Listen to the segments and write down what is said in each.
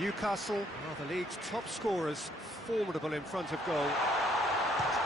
Newcastle are the league's top scorers, formidable in front of goal.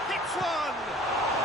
Hits one!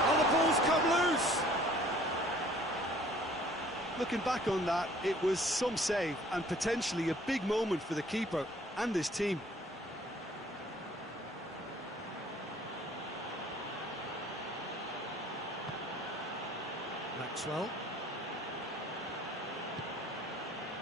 Oh, the ball's come loose! Looking back on that, it was some save and potentially a big moment for the keeper and his team. Maxwell.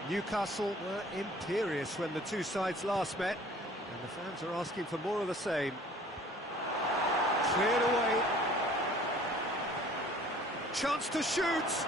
Newcastle were imperious when the two sides last met, and the fans are asking for more of the same. Cleared away. Chance to shoot!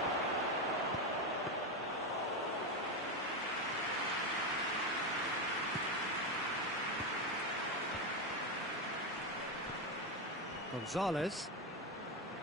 Gonzalez.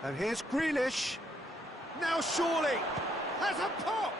And here's GIİI. Now surely has a pop!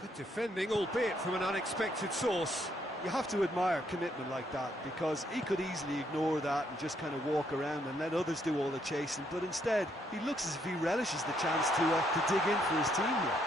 Good defending, albeit from an unexpected source. You have to admire commitment like that, because he could easily ignore that and just kind of walk around and let others do all the chasing, but instead he looks as if he relishes the chance to dig in for his team here.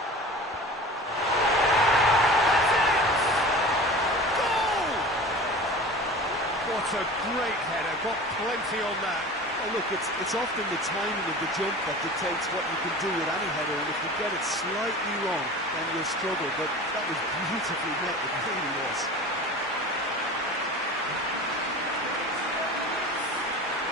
What a great header, got plenty on that. Oh, look, it's often the timing of the jump that dictates what you can do with any header, and if you get it slightly wrong, then you'll struggle, but that was beautifully met, it really was.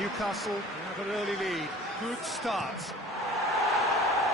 Newcastle have an early lead, good start.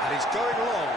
And he's going long.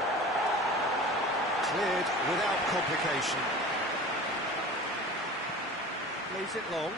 Cleared without complication. Plays it long.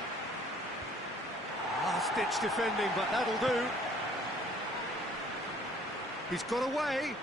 Last-ditch defending, but that'll do. He's got away.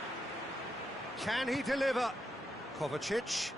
Can he deliver? Kovacic.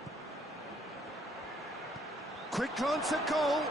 Quick glance at goal.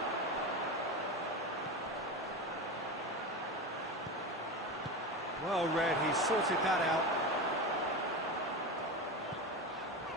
Well read, he sorted that out.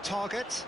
Target.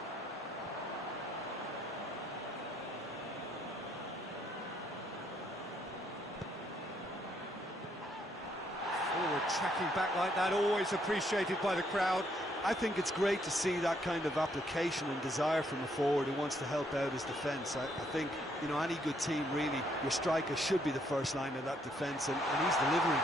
Forward tracking back like that, always appreciated by the crowd. I think it's great to see that kind of application and desire from a forward who wants to help out his defence. I think, you know, any good team, really, your striker should be the first line of that defence, and he's delivering.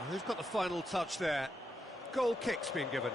Well, who's got the final touch there? Goal kick's been given.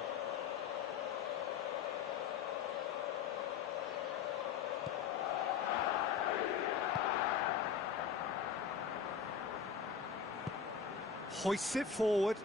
Hoists it forward.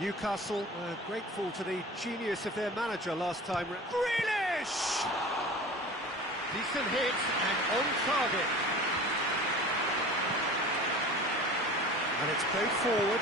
Newcastle grateful to the genius of their manager last time. GIİI! Decent hit and on target. And it's played forward.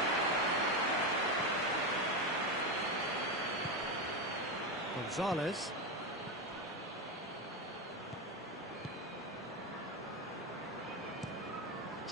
Gonzalez.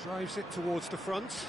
Drives it towards the front.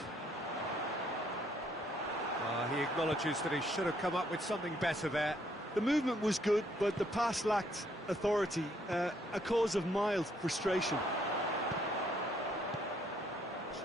He acknowledges that he should have come up with something better there. The movement was good, but the pass lacked authority, a cause of mild frustration.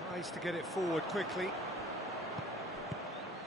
Tries to get it forward quickly.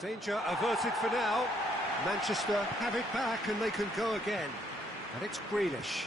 Danger averted for now. Manchester have it back and they can go again. And it's GIİI.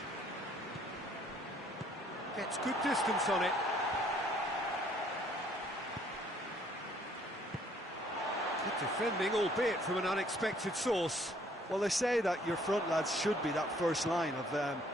Gets good distance on it. Good defending, albeit from an unexpected source. Well, they say that your front lads should be that first line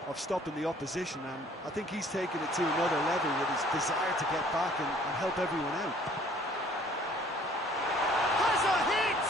of stopping the opposition, and I think he's taken it to another level with his desire to get back and help everyone out. Has a hit!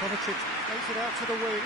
Kovacic plays it out to the wing.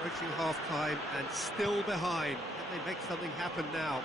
Approaching half-time and still behind. Can they make something happen now?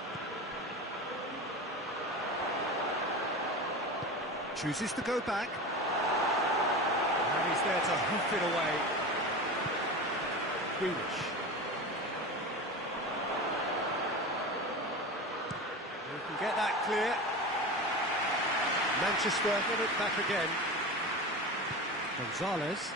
Chooses to go back. And he's there to hoof it away. GIİI. He can get that clear. Manchester get it back again. Gonzalez.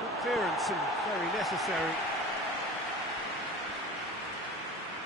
Good clearance and very necessary.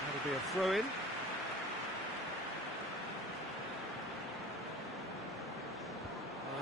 That'll be a throw-in.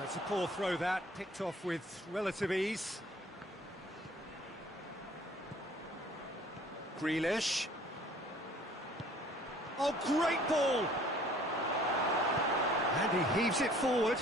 It's a poor throw that, picked off with relative ease. Grealish. Oh, great ball! And he heaves it forward.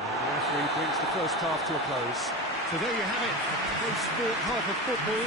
And the referee brings the first half to a close. So there you have it, a close-fought half of football.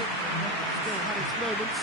Still had its moments,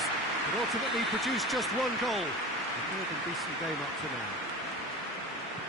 but ultimately produced just one goal. A more than decent game up to now.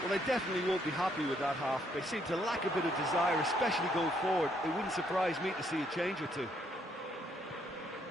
Well, they definitely won't be happy with that half. They seem to lack a bit of desire, especially going forward. It wouldn't surprise me to see a change or two.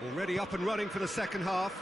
Already up and running for the second half.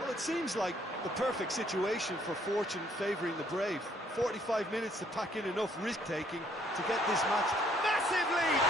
Well, it seems like the perfect situation for fortune favouring the brave. 45 minutes to pack in enough risk-taking to get this match. Massive lead!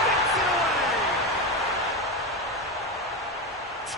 Sticks it away!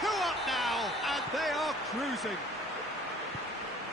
2 up now, and they are cruising.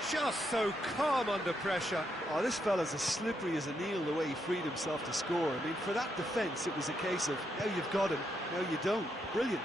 Just so calm under pressure. Oh, this fella's as slippery as an eel the way he freed himself to score. I mean, for that defence, it was a case of, now you've got him, now you don't. Brilliant.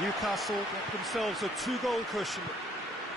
Newcastle get themselves a 2-goal cushion.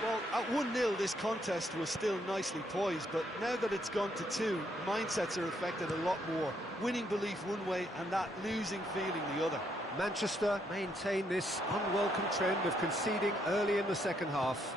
Well, at 1-0, this contest was still nicely poised, but now that it's gone to 2, mindsets are affected a lot more. Winning belief one way and that losing feeling the other. Manchester maintain this unwelcome trend of conceding early in the second half.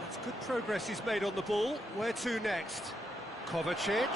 That's good progress he's made on the ball. Where to next? Kovacic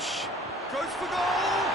goes for goal!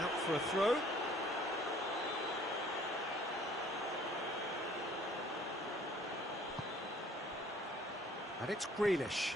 Out for a throw. And it's Grealish.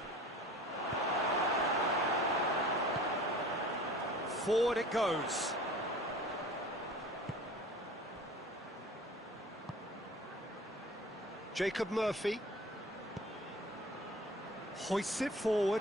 Forward it goes. Jacob Murphy hoists it forward.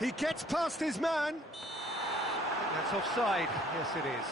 He gets past his man. I think that's offside. Yes, it is.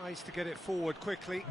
Tries to get it forward quickly.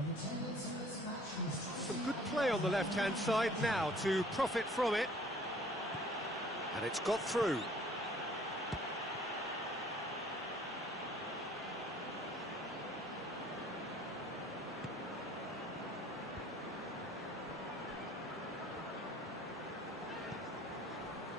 Some good play on the left-hand side now to profit from it. And it's got through.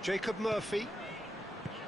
Jacob Murphy.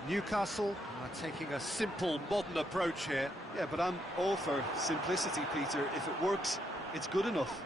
Newcastle are taking a simple, modern approach here. Yeah, but I'm all for simplicity, Peter. If it works, it's good enough.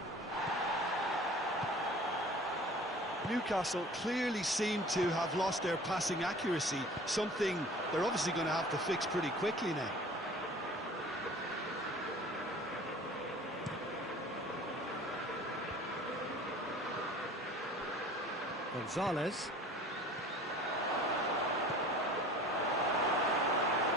Newcastle clearly seem to have lost their passing accuracy, something they're obviously going to have to fix pretty quickly now. Gonzalez.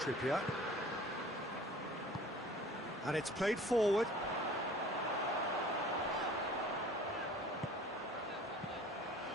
Trippier. And it's played forward.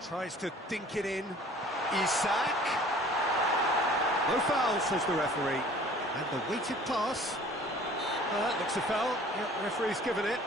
Tries to dink it in. Isak. No foul, says the referee. And the weighted pass. That looks a foul. Yep, the referee's given it.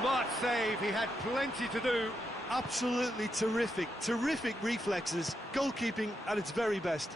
Smart save, he had plenty to do. Absolutely terrific, terrific reflexes, goalkeeping at its very best.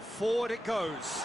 Forward it goes.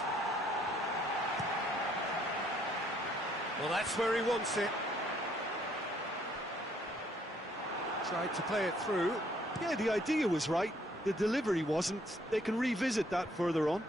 Well, that's where he wants it. Tried to play it through. Yeah, the idea was right, the delivery wasn't. They can revisit that further on.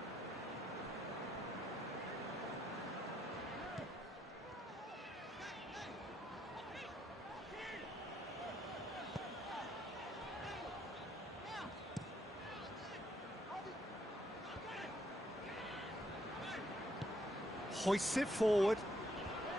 Hoists it forward.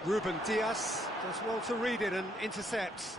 Ruben Diaz does well to read it and intercepts.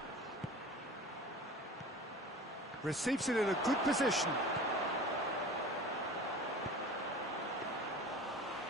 Receives it in a good position.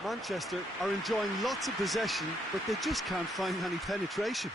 Manchester are enjoying lots of possession, but they just can't find any penetration.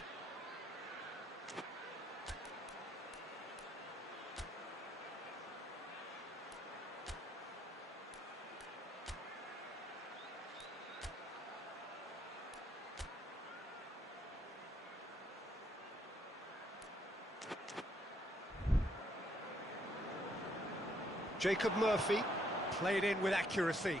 Jacob Murphy, played in with accuracy.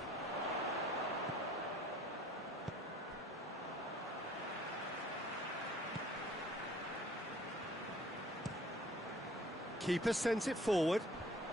Keeper sends it forward.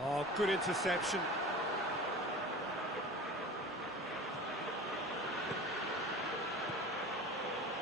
Oh, good interception.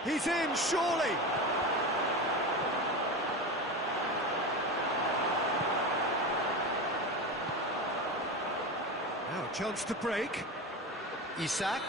He's in, surely! Now a chance to break. Isak.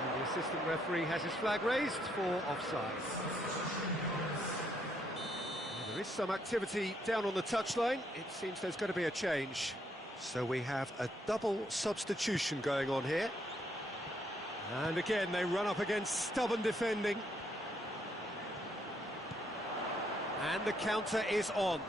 And the assistant referee has his flag raised for offside. There is some activity down on the touchline. It seems there's going to be a change. So we have a double substitution going on here. And again, they run up against stubborn defending. And the counter is on.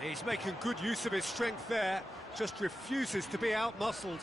He's making good use of his strength there. Just refuses to be out-muscled.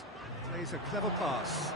Plays a clever pass.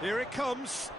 Here it comes.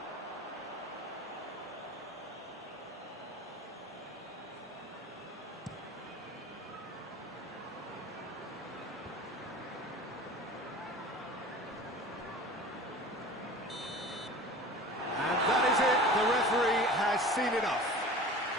And that is it. The referee has seen enough.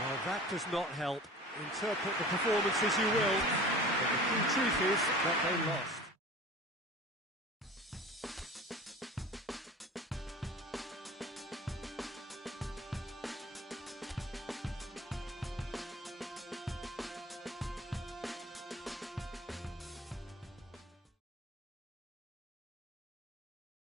Well, that does not help. Interpret the performance as you will, but the key truth is that they lost.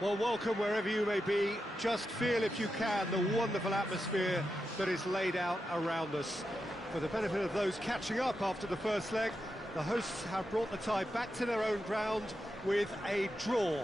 Well, welcome wherever you may be. Just feel, if you can, the wonderful atmosphere that is laid out around us. For the benefit of those catching up after the first leg, the hosts have brought the tie back to their own ground with a draw.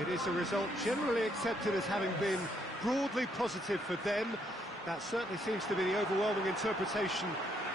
It is a result generally accepted as having been broadly positive for them. That certainly seems to be the overwhelming interpretation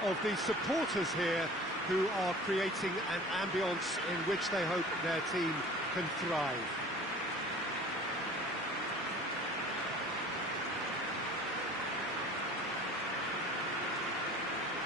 of the supporters here, who are creating an ambience in which they hope their team can thrive.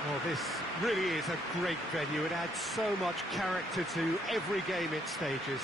Well, this really is a great venue. It adds so much character to every game it stages.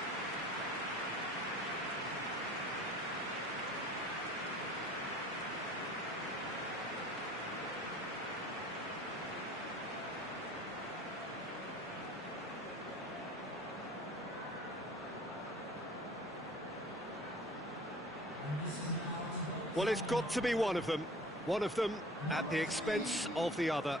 Well, it's got to be one of them at the expense of the other.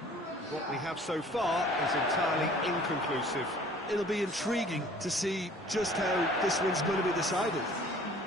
What we have so far is entirely inconclusive. It'll be intriguing to see just how this one's going to be decided.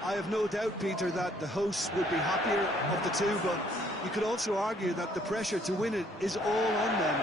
I have no doubt, Peter, that the hosts would be happier of the two, but you could also argue that the pressure to win it is all on them,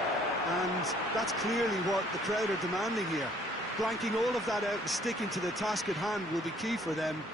and that's clearly what the crowd are demanding here. Blanking all of that out and sticking to the task at hand will be key for them.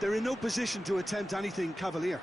They're in no position to attempt anything cavalier.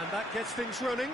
And that gets things running.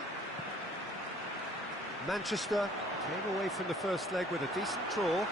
Manchester came away from the first leg with a decent draw. And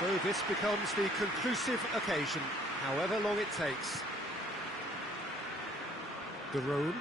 so this becomes the conclusive occasion, however long it takes. De Roon.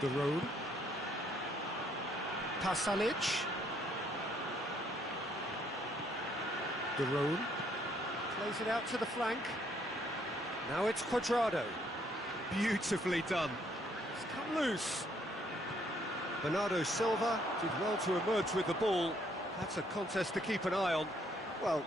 De Roon. Pasalic. De Roon. Plays it out to the flank. Now it's Cuadrado. Beautifully done. It's come loose. Bernardo Silva did well to emerge with the ball. That's a contest to keep an eye on. Well,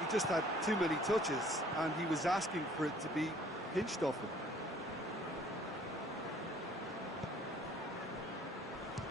he just had too many touches, and he was asking for it to be pinched off him.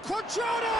Cuadrado!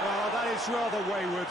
Oh, that is rather wayward.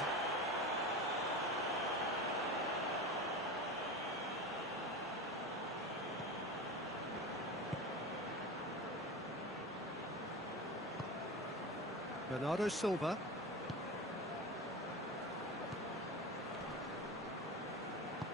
Bernardo Silva.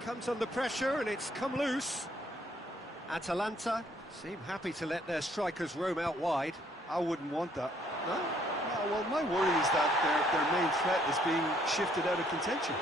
Comes under pressure and it's come loose. Atalanta seem happy to let their strikers roam out wide. I wouldn't want that. No? No, well, my worry is that their main threat is being shifted out of contention.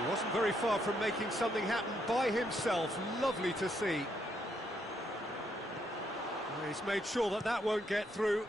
He wasn't very far from making something happen by himself. Lovely to see. He's made sure that that won't get through.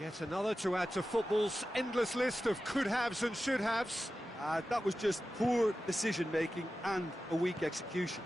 Yet another to add to football's endless list of could-haves and should-haves. That was just poor decision-making and a weak execution.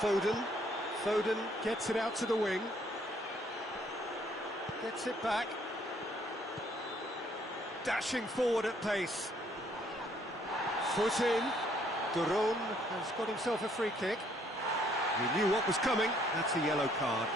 Foden gets it out to the wing. Gets it back. Dashing forward at pace. Foot in. De Roon has got himself a free kick. He knew what was coming. That's a yellow card.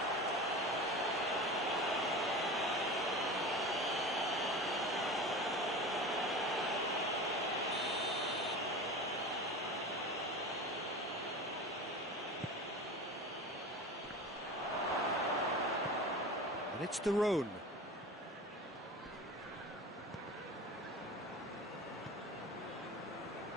And it's De Roon.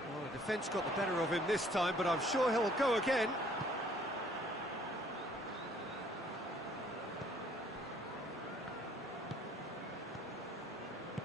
Well, the defence got the better of him this time, but I'm sure he'll go again.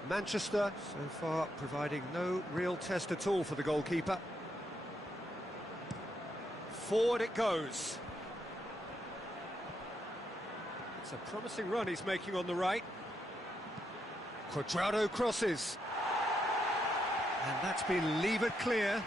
Manchester, so far, providing no real test at all for the goalkeeper. Forward it goes. It's a promising run he's making on the right. Cuadrado crosses. And that's been levered clear.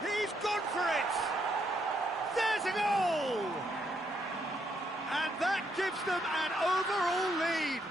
He's gone for it! There's a goal! And that gives them an overall lead.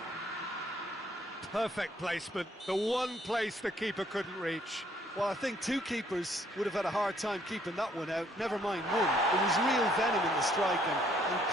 Perfect placement, the one place the keeper couldn't reach. Well, I think two keepers would have had a hard time keeping that one out, never mind one. There was real venom in the strike and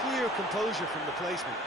clear composure from the placement.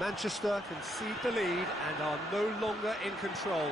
Manchester concede the lead and are no longer in control.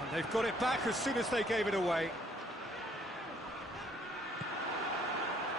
And they've got it back as soon as they gave it away.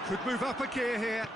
Could move up a gear here.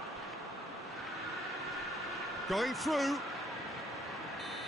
Going through.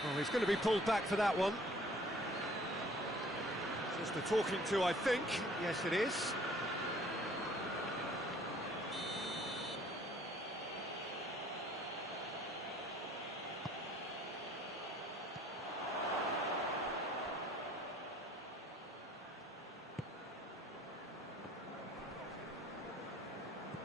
Oh, he's going to be pulled back for that one. Just a talking to, I think. Yes, it is.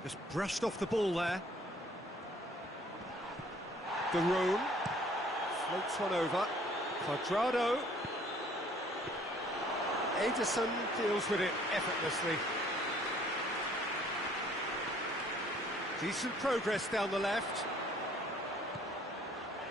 Just brushed off the ball there. The room. Floats one over. Cuadrado. Ederson deals with it effortlessly. Decent progress down the left.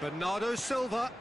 Bernardo Silva.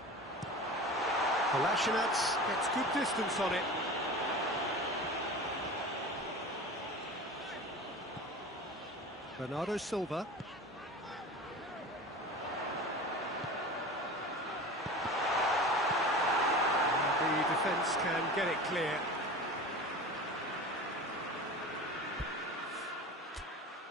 Kolasinac gets good distance on it. Bernardo Silva. And the defence can get it clear.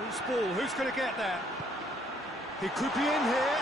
Loose ball, who's going to get there? He could be in here.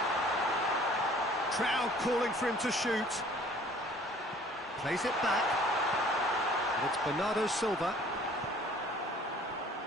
Crowd calling for him to shoot. Plays it back. And it's Bernardo Silva.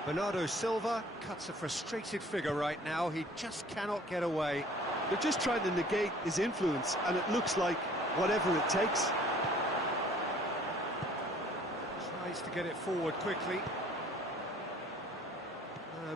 Bernardo Silva cuts a frustrated figure right now. He just cannot get away. They're just trying to negate his influence, and it looks like whatever it takes. Tries to get it forward quickly.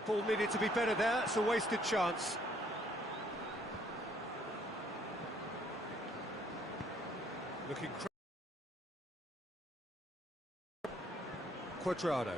Ball needed to be better there. It's a wasted chance. Looking Cuadrado.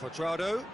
Cuadrado.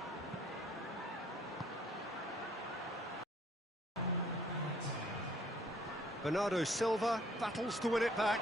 Bernardo Silva battles to win it back.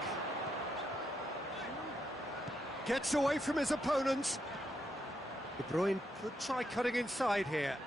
Gets away from his opponents. De Bruyne could try cutting inside here.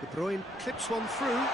De Bruyne clips one through.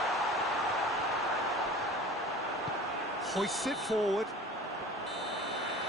Hoists it forward.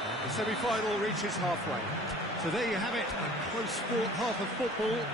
And the semi-final reaches halfway. So there you have it, a close-fought half of football. It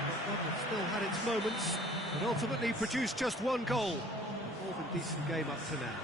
still had its moments, but ultimately produced just one goal. A more than decent game up to now.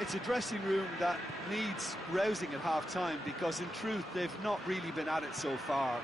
It's a dressing room that needs rousing at half-time, because in truth they've not really been at it so far.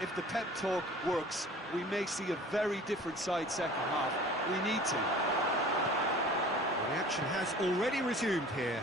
If the pep talk works, we may see a very different side second half. We need to. Well, the action has already resumed here.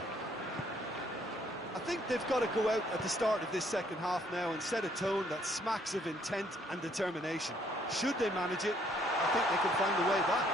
I think they've got to go out at the start of this second half now and set a tone that smacks of intent and determination. Should they manage it, I think they can find a way back.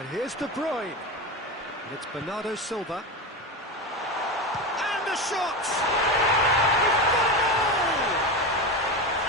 And here's De Bruyne. And it's Bernardo Silva. And the shot! He's got a goal!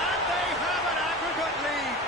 And they have an aggregate lead.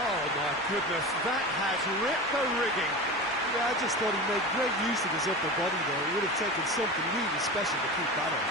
Oh my goodness, that has ripped the rigging. Yeah, I just thought he made great use of his upper body there. It would have taken something really special to keep that on.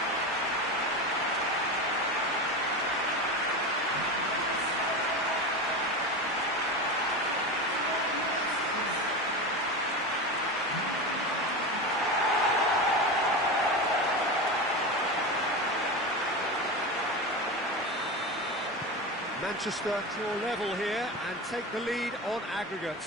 Manchester draw level here and take the lead on aggregate.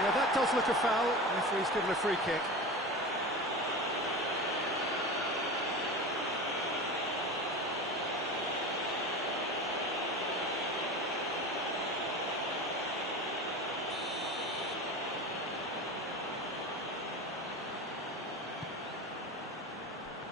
Yeah, that does look a foul. Referee's given a free kick.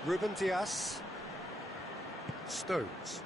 Ruben Dias. Stones.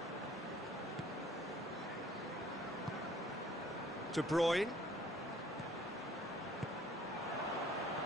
De Bruyne.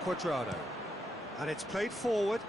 Cuadrado. And it's played forward.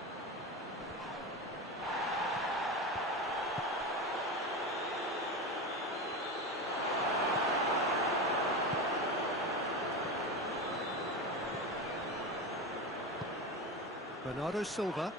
Bernardo Silva.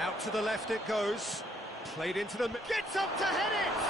Out to the left it goes. Played into the... Gets up to head it! Oh,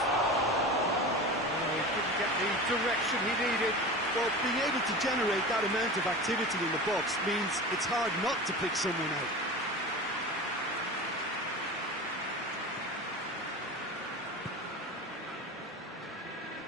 he couldn't get the direction he needed. Well, being able to generate that amount of activity in the box means it's hard not to pick someone out.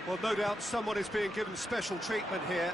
Well, no doubt someone is being given special treatment here.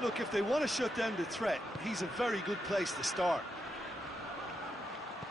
Look, if they want to shut down the threat, he's a very good place to start.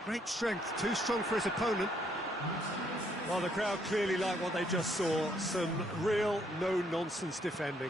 Great strength, too strong for his opponent. Well, the crowd clearly like what they just saw. Some real no-nonsense defending.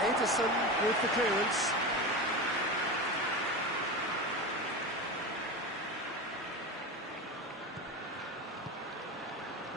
Ederson with the clearance.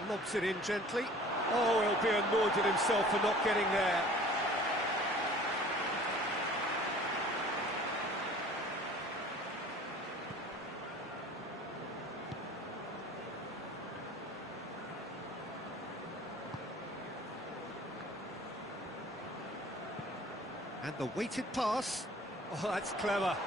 Lobs it in gently. Oh, he'll be annoyed at himself for not getting there. And the weighted pass. Oh, that's clever.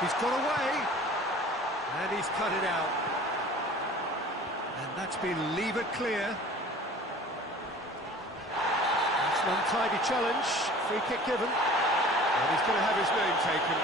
He's got away. And he's cut it out. And that's been levered clear. That's an untidy challenge. Free kick given. And he's going to have his name taken.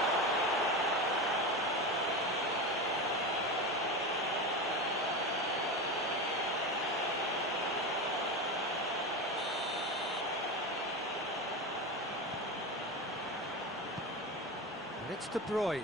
And it's De Bruyne.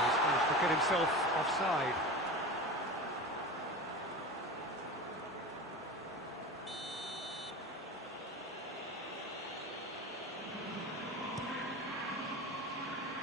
He's managed to get himself offside.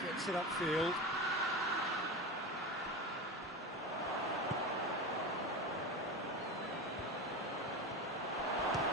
Gets it upfield.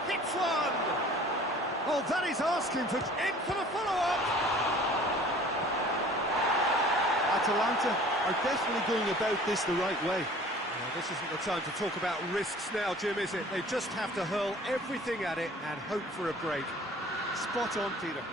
Hits one! Oh, that is asking for... In for the follow-up! Atalanta are definitely going about this the right way. Well, this isn't the time to talk about risks now, Jim, is it? They just have to hurl everything at it and hope for a break. Spot on, Peter.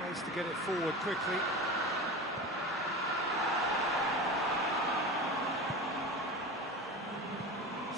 Tries to get it forward quickly.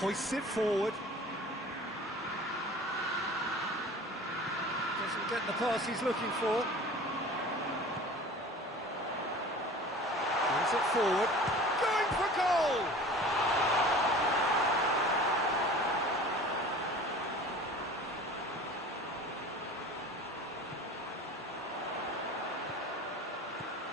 Hoists it forward. Doesn't get the pass he's looking for. Brings it forward. Going for goal!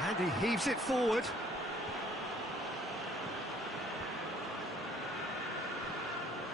And he heaves it forward.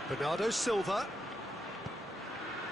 Bernardo Silva.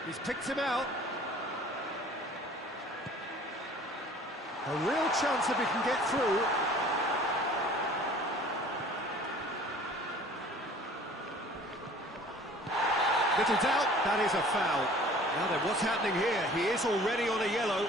He's picked him out. A real chance if he can get through. Little doubt, that is a foul. Now then, what's happening here? He is already on a yellow.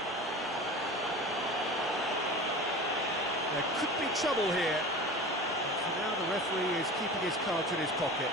There could be trouble here. And for now, the referee is keeping his cards in his pocket.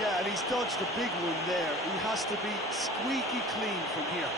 Yeah, and he's dodged a big one there. He has to be squeaky clean from here.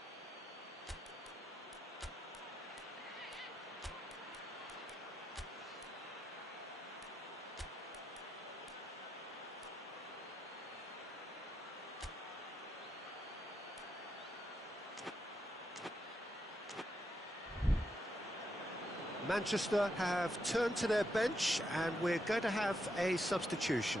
Manchester have turned to their bench and we're going to have a substitution.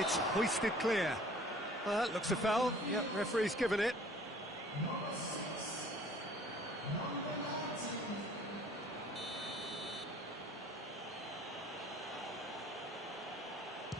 it's hoisted clear. That looks a foul. Yep, referee's given it.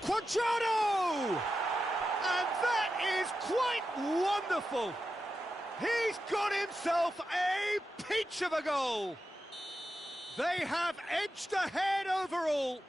Cuadrado! And that is quite wonderful. He's got himself a peach of a goal. They have edged ahead overall.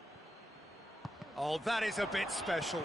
Oh, that is a bit special.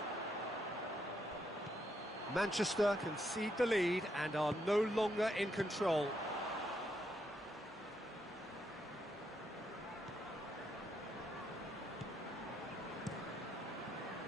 Manchester concede the lead and are no longer in control.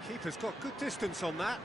Keeper's got good distance on that.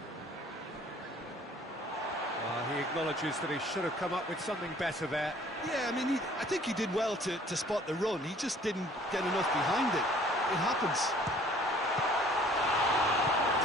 He acknowledges that he should have come up with something better there. Yeah, I mean, I think he did well to spot the run. He just didn't get enough behind it. It happens.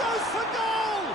Goes for goal!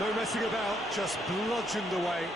No messing about, just bludgeoned away.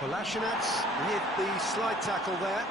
Kolasinac with the slide tackle there.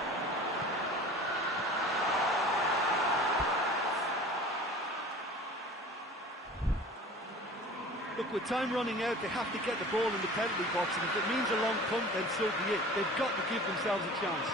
Look, with time running out, they have to get the ball in the penalty box, and if it means a long punt, then so be it. They've got to give themselves a chance.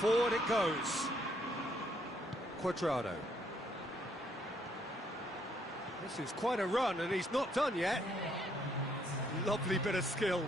Forward it goes. Cuadrado. This is quite a run, and he's not done yet. Lovely bit of skill.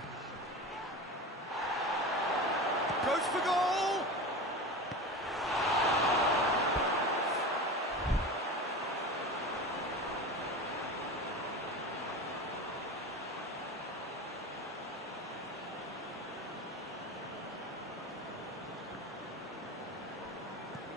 Goes for goal!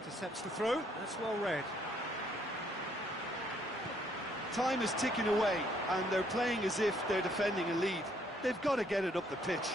Intercepts the throw, that's well read. Time is ticking away, and they're playing as if they're defending a lead. They've got to get it up the pitch.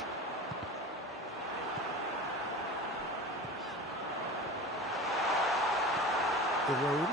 The room.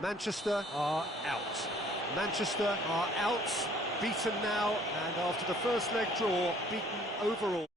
Manchester are out. Manchester are out, beaten now, and after the first leg draw, beaten overall.